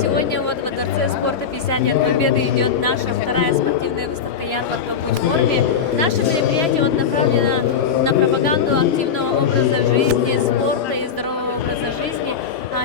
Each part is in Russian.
Сегодня вот во Дворце спорта 50 лет Победы идет наша вторая спортивная выставка «Ярмарка. Будь в форме». Наше мероприятие вот направлено на пропаганду активного образа жизни, спорта и здорового образа жизни.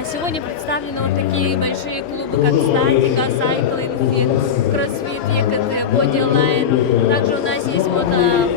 Сегодня представлены вот такие большие клубы, как статика, сайклинг, фит, кроссфит, ЕКТ, бодилайн. Также у нас есть вот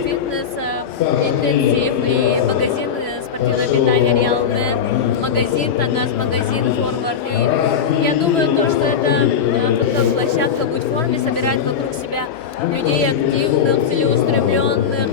фитнес, интенсив и магазин спортивного питания Realmed, магазин Тагаз, магазин Форвард. И я думаю, то, что эта площадка «Будь в форме» собирает вокруг себя людей активных, целеустремленных,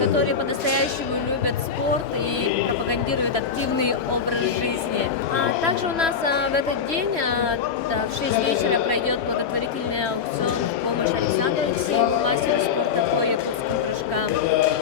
которые по-настоящему любят спорт и пропагандируют активный образ жизни. Также у нас в этот день в 6 вечера пройдет благотворительный аукцион в помощь Александру Алексееву, мастеру спорта по якутским прыжкам.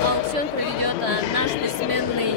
Аукцион проведет наш бессменный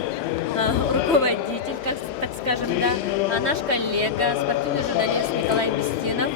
руководитель, так скажем, да, наш коллега, спортивный журналист Николай Бестинов.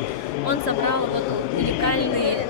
Он собрал вот уникальные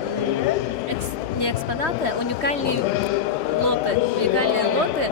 не экспонаты, а уникальные лоты.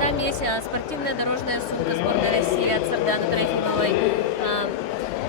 Там есть спортивная дорожная сумка сборной России от Сардана Трофимовой,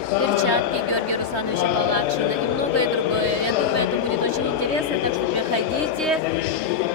перчатки Георгия Руслановича Балакшина и многое другое. Я думаю, это будет очень интересно, так что приходите,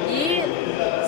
и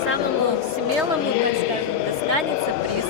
самому смелому, так скажем, достанется приз.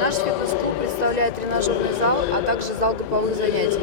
Наш фитнес-клуб представляет тренажерный зал, а также зал групповых занятий.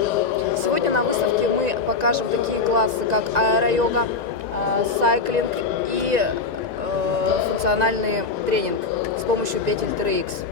Сегодня на выставке мы покажем такие классы, как аэро-йога, сайклинг и функциональный тренинг с помощью петель TRX.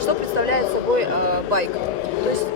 Что представляет собой байк? То есть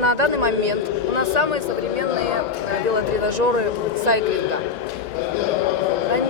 на данный момент у нас самые современные велотренажеры сайклинга,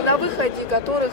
на выходе которых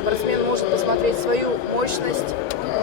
спортсмен может посмотреть свою мощность,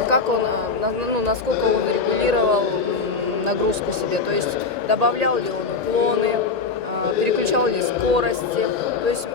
как он, насколько он регулировал нагрузку себе, то есть добавлял ли он уклоны, переключал ли скорости. То есть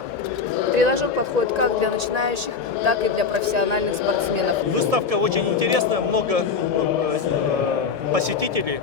тренажер подходит как для начинающих, так и для профессиональных спортсменов. Выставка очень интересная, много посетителей.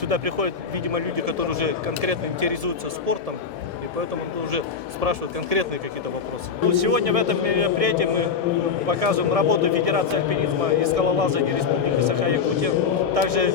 Сюда приходят, видимо, люди, которые уже конкретно интересуются спортом, и поэтому уже спрашивают конкретные какие-то вопросы. Сегодня в этом мероприятии мы показываем работу Федерации альпинизма и скалолазания Республики Саха-Якутия. Также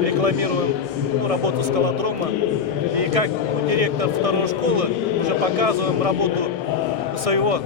рекламируем работу скалодрома. И как директор второй школы уже показываем работу своего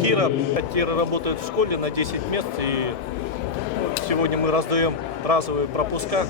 тира. Тир работает в школе на 10 мест, и сегодня мы раздаем разовые пропуска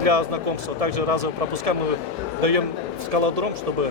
для знакомства. Также разовые пропуска мы даем в скалодром, чтобы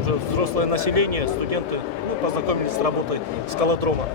уже взрослое население, студенты познакомились с работой скалодрома.